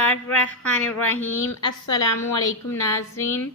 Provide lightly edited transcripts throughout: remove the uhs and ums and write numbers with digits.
الرحمن الرحیم۔ السلام علیکم ناظرین۔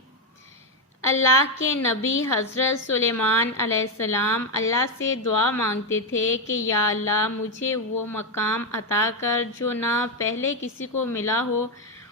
اللہ کے نبی حضرت سلیمان علیہ السلام اللہ سے دعا مانگتے تھے کہ یا اللہ مجھے وہ مقام عطا کر جو نہ پہلے کسی کو ملا ہو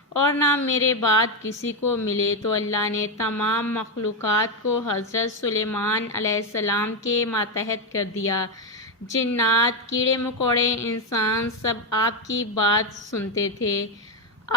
اور نہ میرے بعد کسی کو ملے۔ تو اللہ نے تمام مخلوقات کو حضرت سلیمان علیہ السلام کے ماتحت کر دیا۔ جنات، کیڑے مکوڑے، انسان سب آپ کی بات سنتے تھے۔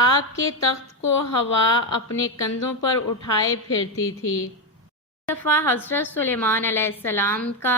آپ کے تخت کو ہوا اپنے کندھوں پر اٹھائے پھرتی تھی۔ ایک دفعہ حضرت سلیمان علیہ السلام کا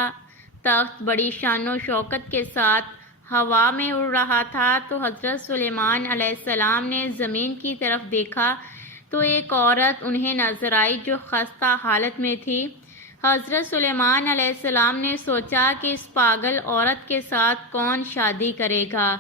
تخت بڑی شان و شوکت کے ساتھ ہوا میں اڑ رہا تھا تو حضرت سلیمان علیہ السلام نے زمین کی طرف دیکھا تو ایک عورت انہیں نظر آئی جو خستہ حالت میں تھی۔ حضرت سلیمان علیہ السلام نے سوچا کہ اس پاگل عورت کے ساتھ کون شادی کرے گا،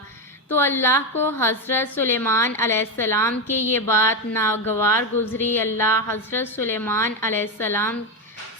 تو اللہ کو حضرت سلیمان علیہ السلام کی یہ بات ناگوار گزری۔ اللہ حضرت سلیمان علیہ السلام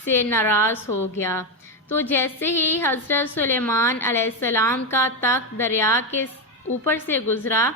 سے ناراض ہو گیا۔ تو جیسے ہی حضرت سلیمان علیہ السلام کا تخت دریا کے اوپر سے گزرا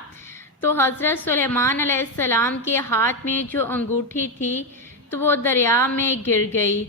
تو حضرت سلیمان علیہ السلام کے ہاتھ میں جو انگوٹھی تھی تو وہ دریا میں گر گئی۔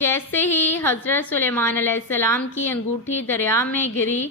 جیسے ہی حضرت سلیمان علیہ السلام کی انگوٹھی دریا میں گری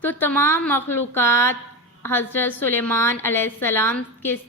تو تمام مخلوقات حضرت سلیمان علیہ السلام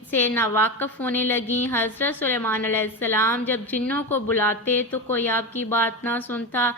سے ناواقف ہونے لگیں۔ حضرت سلیمان علیہ السلام جب جنوں کو بلاتے تو کوئی آپ کی بات نہ سنتا،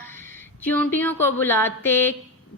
چیونٹیوں کو بلاتے،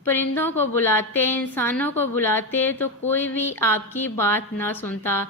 پرندوں کو بلاتے، انسانوں کو بلاتے تو کوئی بھی آپ کی بات نہ سنتا۔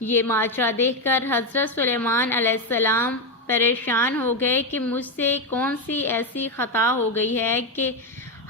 یہ ماجرا دیکھ کر حضرت سلیمان علیہ السلام پریشان ہو گئے کہ مجھ سے کون سی ایسی خطا ہو گئی ہے کہ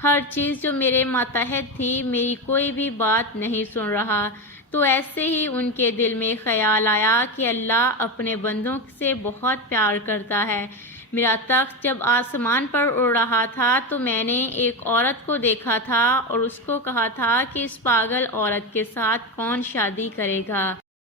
ہر چیز جو میرے ماتحت تھی میری کوئی بھی بات نہیں سن رہا۔ تو ایسے ہی ان کے دل میں خیال آیا کہ اللہ اپنے بندوں سے بہت پیار کرتا ہے۔ میرا تخت جب آسمان پر اڑ رہا تھا تو میں نے ایک عورت کو دیکھا تھا اور اس کو کہا تھا کہ اس پاگل عورت کے ساتھ کون شادی کرے گا۔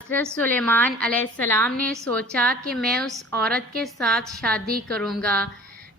حضرت سلیمان علیہ السلام نے سوچا کہ میں اس عورت کے ساتھ شادی کروں گا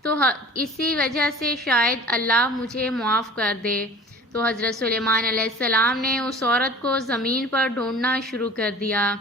تو اسی وجہ سے شاید اللہ مجھے معاف کر دے۔ تو حضرت سلیمان علیہ السلام نے اس عورت کو زمین پر ڈھونڈنا شروع کر دیا۔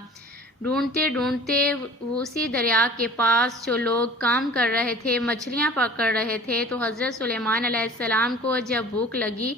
ڈھونڈتے ڈھونڈتے اسی دریا کے پاس جو لوگ کام کر رہے تھے، مچھلیاں پکڑ رہے تھے، تو حضرت سلیمان علیہ السلام کو جب بھوک لگی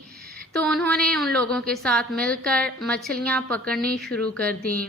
تو انہوں نے ان لوگوں کے ساتھ مل کر مچھلیاں پکڑنی شروع کر دیں۔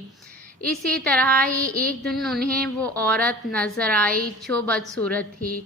اسی طرح ہی ایک دن انہیں وہ عورت نظر آئی جو بدصورت تھی،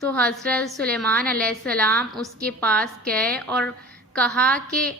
تو حضرت سلیمان علیہ السلام اس کے پاس گئے اور کہا کہ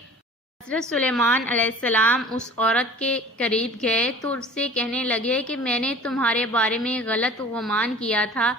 حضرت سلیمان علیہ السلام اس عورت کے قریب گئے تو اس سے کہنے لگے کہ میں نے تمہارے بارے میں غلط گمان کیا تھا،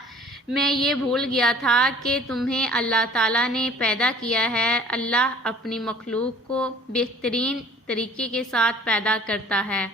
میں یہ بھول گیا تھا کہ تمہیں اللہ تعالیٰ نے پیدا کیا ہے۔ اللہ اپنی مخلوق کو بہترین طریقے کے ساتھ پیدا کرتا ہے۔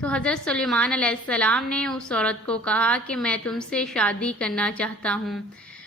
تو حضرت سلیمان علیہ السلام نے اس عورت کو کہا کہ میں تم سے شادی کرنا چاہتا ہوں۔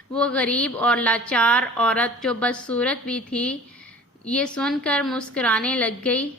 وہ غریب اور لاچار عورت جو بدصورت بھی تھی یہ سن کر مسکرانے لگ گئی۔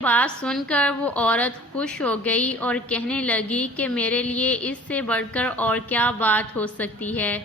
بات سن کر وہ عورت خوش ہو گئی اور کہنے لگی کہ میرے لیے اس سے بڑھ کر اور کیا بات ہو سکتی ہے،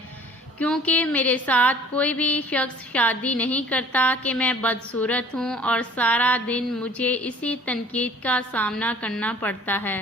کیونکہ میرے ساتھ کوئی بھی شخص شادی نہیں کرتا کہ میں بدصورت ہوں اور سارا دن مجھے اسی تنقید کا سامنا کرنا پڑتا ہے۔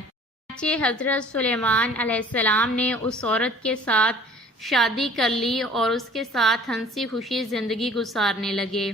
چنانچہ حضرت سلیمان علیہ السلام نے اس عورت کے ساتھ شادی کر لی اور اس کے ساتھ ہنسی خوشی زندگی گزارنے لگے۔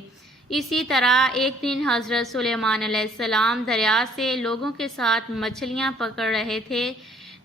اسی طرح ایک دن حضرت سلیمان علیہ السلام دریا سے لوگوں کے ساتھ مچھلیاں پکڑ رہے تھے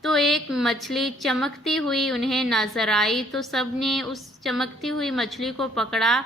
تو ایک مچھلی چمکتی ہوئی انہیں نظر آئی، تو سب نے اس چمکتی ہوئی مچھلی کو پکڑا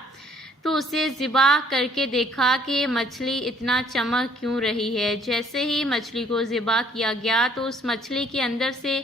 تو اسے ذبح کر کے دیکھا کہ یہ مچھلی اتنا چمک کیوں رہی ہے۔ جیسے ہی مچھلی کو ذبح کیا گیا تو اس مچھلی کے اندر سے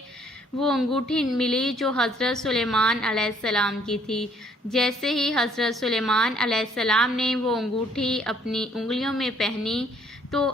وہ انگوٹھی ملی جو حضرت سلیمان علیہ السلام کی تھی۔ جیسے ہی حضرت سلیمان علیہ السلام نے وہ انگوٹھی اپنی انگلیوں میں پہنی تو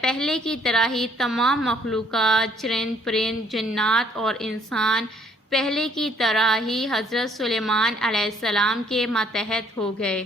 پہلے کی طرح ہی تمام مخلوقات، چرند پرند، جنات اور انسان پہلے کی طرح ہی حضرت سلیمان علیہ السلام کے ماتحت ہو گئے۔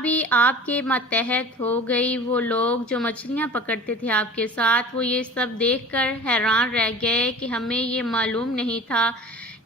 بھی آپ کے ماتحت ہو گئی۔ وہ لوگ جو مچھلیاں پکڑتے تھے آپ کے ساتھ وہ یہ سب دیکھ کر حیران رہ گئے کہ ہمیں یہ معلوم نہیں تھا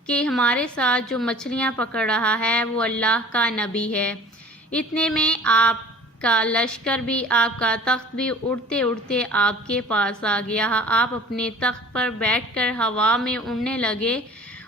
کہ ہمارے ساتھ جو مچھلیاں پکڑ رہا ہے وہ اللہ کا نبی ہے۔ اتنے میں آپ کا لشکر بھی، آپ کا تخت بھی اڑتے اڑتے آپ کے پاس آ گیا۔ آپ اپنے تخت پر بیٹھ کر ہوا میں اڑنے لگے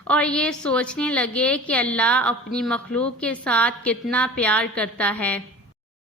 اور یہ سوچنے لگے کہ اللہ اپنی مخلوق کے ساتھ کتنا پیار کرتا ہے۔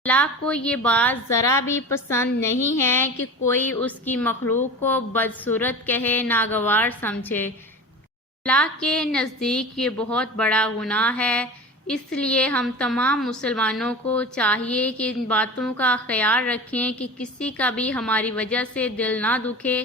اللہ کو یہ بات ذرا بھی پسند نہیں ہے کہ کوئی اس کی مخلوق کو بدصورت کہے، ناگوار سمجھے۔ اللہ کے نزدیک یہ بہت بڑا گناہ ہے۔ اس لیے ہم تمام مسلمانوں کو چاہیے کہ ان باتوں کا خیال رکھیں کہ کسی کا بھی ہماری وجہ سے دل نہ دکھے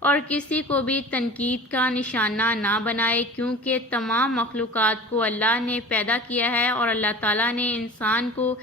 اور کسی کو بھی تنقید کا نشانہ نہ بنائے، کیونکہ تمام مخلوقات کو اللہ نے پیدا کیا ہے اور اللہ تعالیٰ نے انسان کو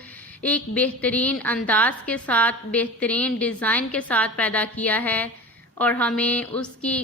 ایک بہترین انداز کے ساتھ، بہترین ڈیزائن کے ساتھ پیدا کیا ہے اور ہمیں اس کی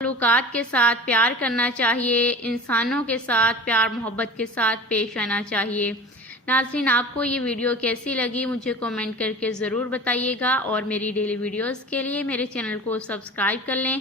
مخلوقات کے ساتھ پیار کرنا چاہیے، انسانوں کے ساتھ پیار محبت کے ساتھ پیش آنا چاہیے۔ ناظرین، آپ کو یہ ویڈیو کیسی لگی مجھے کمنٹ کر کے ضرور بتائیے گا، اور میری ڈیلی ویڈیوز کے لیے میرے چینل کو سبسکرائب کر لیں،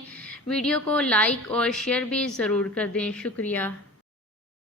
ویڈیو کو لائک اور شیئر بھی ضرور کر دیں۔ شکریہ۔